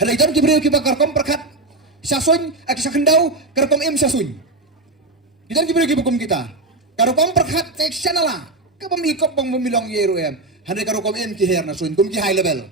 Hari dan kibriu kiba karkom perkat sasun ak sakendau karkom im sasun. Idan kibriu kibukum kita. Karkom perkat sectionala. Kapam ikop bang memilong yeru em. Hari karkom im ki her nasun kum ki high level.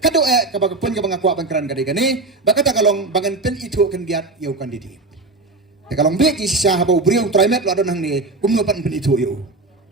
Kado kapag pun kapag aku bangkeran kadai kani, bakata kalong bangan pen itu kan giat yau kandidi. Kalong bek isya haba ubriu trimet lo adon hang ni kumno pan pen itu yau.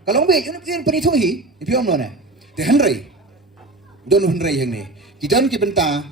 Kalong bek yun pen itu hi, ipiom lo na. Te Henry, don Henry hang ni. Kidan ki benta,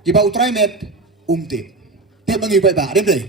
kiba utrimet umtip. Tip mangi ba, dem deh.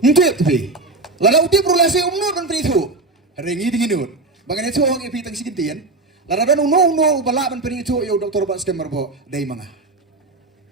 Umtip tapi. Lada utip relasi umno kan pen itu. Rengi dinginut. Bangan itu hang ipi tang sikintian. Laradan uno bala ban peri itu yo doktor Pak Skem marbo dai manga.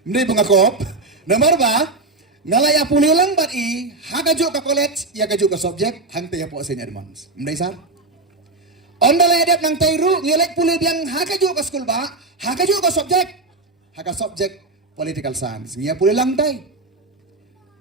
Mendai bangakop, nomor ba ngalaya pulilang bat I hagajo ka college ya gajo ka subjek hang te po senya demans. Mendai sar. Ondala edep nang tairu ngelek puli biang hagajo ka school ba, hagajo ka subjek. Haga subjek political science. Ngia pulilang tai.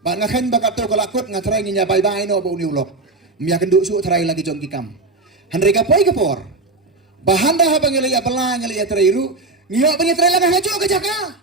Ba ngaken bakat to kalakut ngatrai nginya bye-bye no ba uniulok. Mia kenduk su trai lagi jong kikam. Handre ka poi kepor. Bahanda habang ngelaya belang ngelaya terairu, ngiyo punya terai lang hajo ke jaka,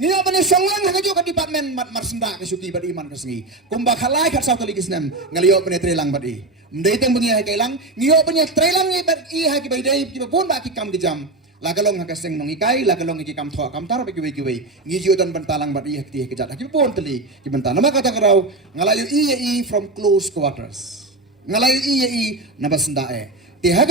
ngiyo punya songlang hajo ke departemen mat marsenda ke suki bad iman kesengi, kumbak halai kat satu lagi senam ngeliyo punya terai lang bad I, mendeteng punya hakai lang, ngiyo punya terai lang bad I haki baidai kiba pun bak kikam kejam, lagalong hakaseng nong ikai, lagalong ikikam thoa kam tar bagi wei ngiyo dan bentalang bad I hakti hakijat, haki pun teli kibenta, nama kata kerau ngalayu I from close quarters, ngalayu I nabasenda Tiha ka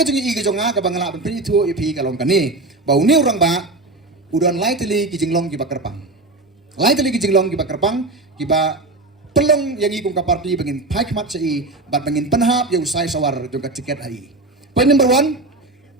jungi iga jonga ka bangala ban peni tu ipi kalong kani bau ni orang ba udon lai teli ki jinglong ki bakerpang lai teli ki jinglong ki bakerpang ki ba pelong yang ikung ka parti bangin pai kmat sei bat bangin penhap yang usai sawar jong ka tiket ai point number 1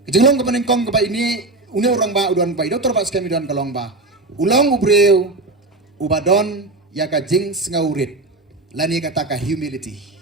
ki jinglong ka panengkong ka ba ini uni orang ba udon ba doktor Pak Skem udon kalong ba ulong ubreu ubadon ya ka jing ngaurit lani kata ka humility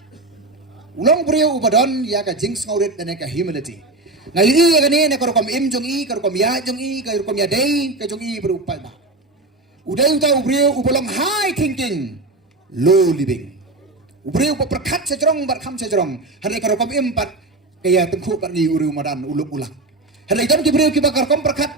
Ulang beriau ubadon ya ka jing ngaurit dan ka humility. Ngayu I kani ne karokom im jong I karokom ya jong I karokom ya dei ka jong I berupai ba. Udai utau beriau ubolong high thinking, low living. Beriau perkat sejerong bar kam sejerong. Hari karokom im pat kaya tengku pat ngi uriu madan uluk ulak. Hari jam ki beriau ki karokom perkat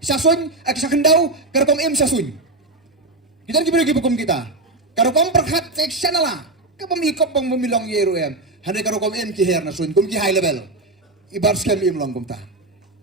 sasun ak sakendau karokom im sasun. Kita ki beriau ki bukum kita. Karokom perkat sectionala. Kapam ikop bang memilong yeru em. Hande karokom em ki her nasun kum ki high level. Ibar Skem im long kum ta.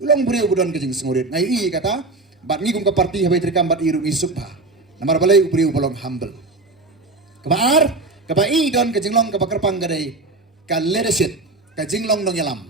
Ulong beriu budon kejing sengurit. Ngai I kata bat ngi kum ka parti habai trikam bat irung isuk ba. Namar balai beriu bolong humble. Kebaar keba I don kejing long ka bakerpang gadai ka leadership ka jinglong nong yalam.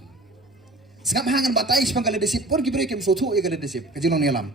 Sengap hangan batai sepang ka leadership pun ki beriu kim sotu ka leadership ka jinglong yalam.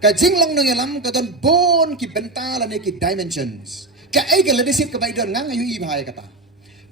Ka jinglong nong yalam ka don bon ki bentalan ki dimensions. Ka ai ka leadership ka baidon ngang ayu I bahaya kata.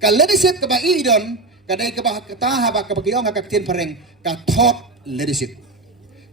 Ka leadership ka baidon kadai ka bah kata haba ka bagiong ka tin pareng ka thought leadership.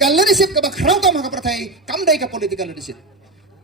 Ka leadership ka bakrauta maka partai kamdai ka political leadership.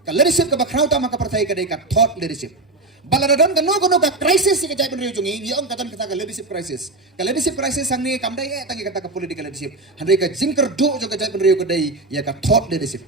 Ka leadership ka bakrauta maka partai kadai ka thought leadership. Baladon ka no ka crisis ka jai benriu jungi yong katan kata ka leadership crisis. Ka leadership crisis sang ni kamdai tangi kata ka political leadership. Handai ka jingker du jo ka jai benriu kadai ya ka thought leadership.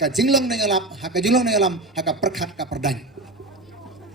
Ka jinglong nengalap haka jinglong nengalam haka perkat ka perdany.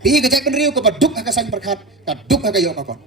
Pi kajat penriu ke baduk haka sang perkat ka duk haka yo kakot.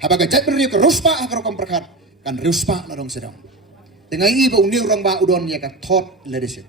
Haba kajat penriu ke ruspa haka rokom perkat kan ruspa na dong sedang. Tengah I ba uni urang ba udon ya ka thought leadership.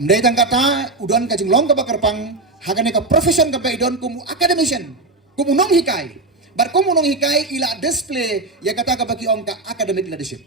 Mendai tang kata udon ka jinglong ka bakerpang haka ne ka profession ka baidon kumu academician. Kumu nong hikai. Bar kumu nong hikai ila display ya kata ka baki ong ka academic leadership.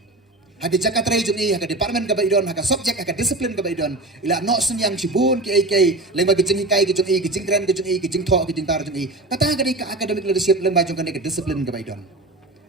Hadi jakat rai jungi haka department ka baidon haka subject haka disiplin ka baidon ila no sun yang cibun ki ai lema gejing hikai gejing I gejing kren gejing I gejing tho gejing tar jungi kata ka ka academic leadership lema jong ka disiplin ka baidon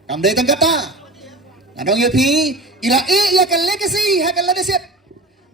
kam dai tang kata ngadong yepi ila ya ka legacy haka leadership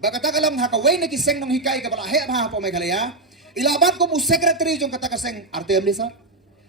bakata kalam haka way na kiseng nong hikai ka bala he ha po may kalaya ila bat ko mu secretary jong kata kaseng artem desa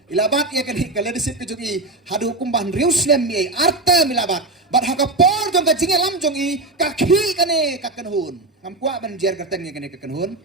ilabat ya kan leadership ke jong I hadu hukum ban rius lem mi artem ilabat bat haka por jong ka jingelam jong I kakhi kane kakenhun ngam kwa ban jer kateng kane kakenhun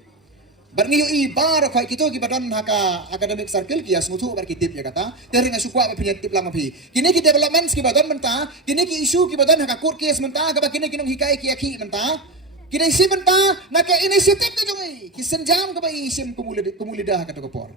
bar ngiyo I bar khoi kito ki badan haka academic circle ki asmutu bar kitip ya kata dari ngasukwa ba penyetip lama pi kini ki development ki badan menta kini ki isu ki badan haka court case menta ka kini kinong hikai ki akhi menta kini si menta naka initiative ke jong I ki senjam ka ba isim kumulida haka to por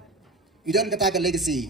Idan kata ka legacy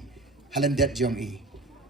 halandet jong I.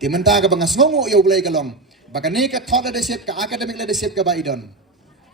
Ti menta ka bangas ngongo yo bulay kalong Baka ni ka thought leadership, ka academic leadership ka ba idon.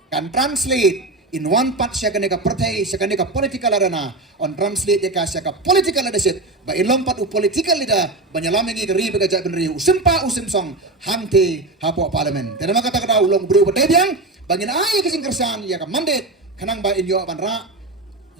Kan translate in one part siya kaneka partai, siya kaneka political arena, on translate ya ka siya ka political leadership, ba ilong pat u political leader, banyalaming ikari baga jay benriu, usimpa usimsong, hangte hapo parliament. Tidak maka kata kata ulong beriu berdebiang, bangin ay kasing kersan, ya ka mandate, kanang ba inyo panra,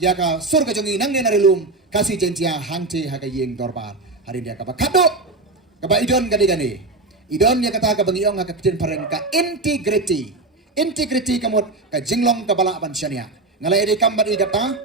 ya ka surga jongi nang narilum, kasih jentia hangte haga yeng dorbar. Hari dia ka bakado, ka ba idon gani-gani. Idon ya kata ka bangiong ka kitin pareng ka integrity. Integrity kamot ka jinglong ka bala ban syania. Ngalai ede kambat igata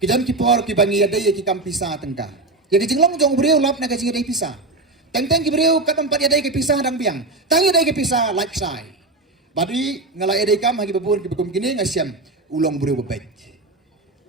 kijan kipor ki bangi ade ki kampisa tengka. Ya ki jinglong jong beriu lap na ka jingi pisa. Teng-teng ki beriu ka tempat ade ki pisah dang biang. Tangi ade ki pisah like sai. Badi ngalai ede kam hagi babur ki bekum kini ngasiam ulong beriu bebet.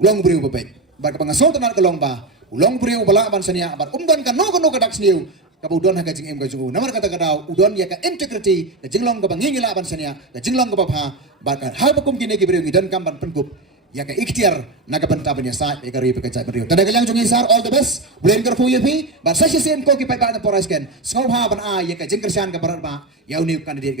Ulong beriu bebet. Ba ka pangasol tenan kelong ba. Ulong beriu bala ban syania bar umdan ka no kadak sniu. Kabudon haga jing em gajungu namar kata kadau udon ya ka integrity ka jinglong ka bangingila ban sania ka jinglong ka babha bakal hal bakum kini ki beriu ngidan kamban pengup ya ka ikhtiar naga benta banya sa e kari pe ka beriu tada kalang jungi sar all the best bulen kar fu yepi ba sa sen ko ki pai ba na porasken skau ha ban a ya ka jing kersan ka barat ba ya uni kandidat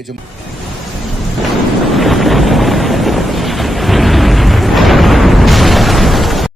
ka jum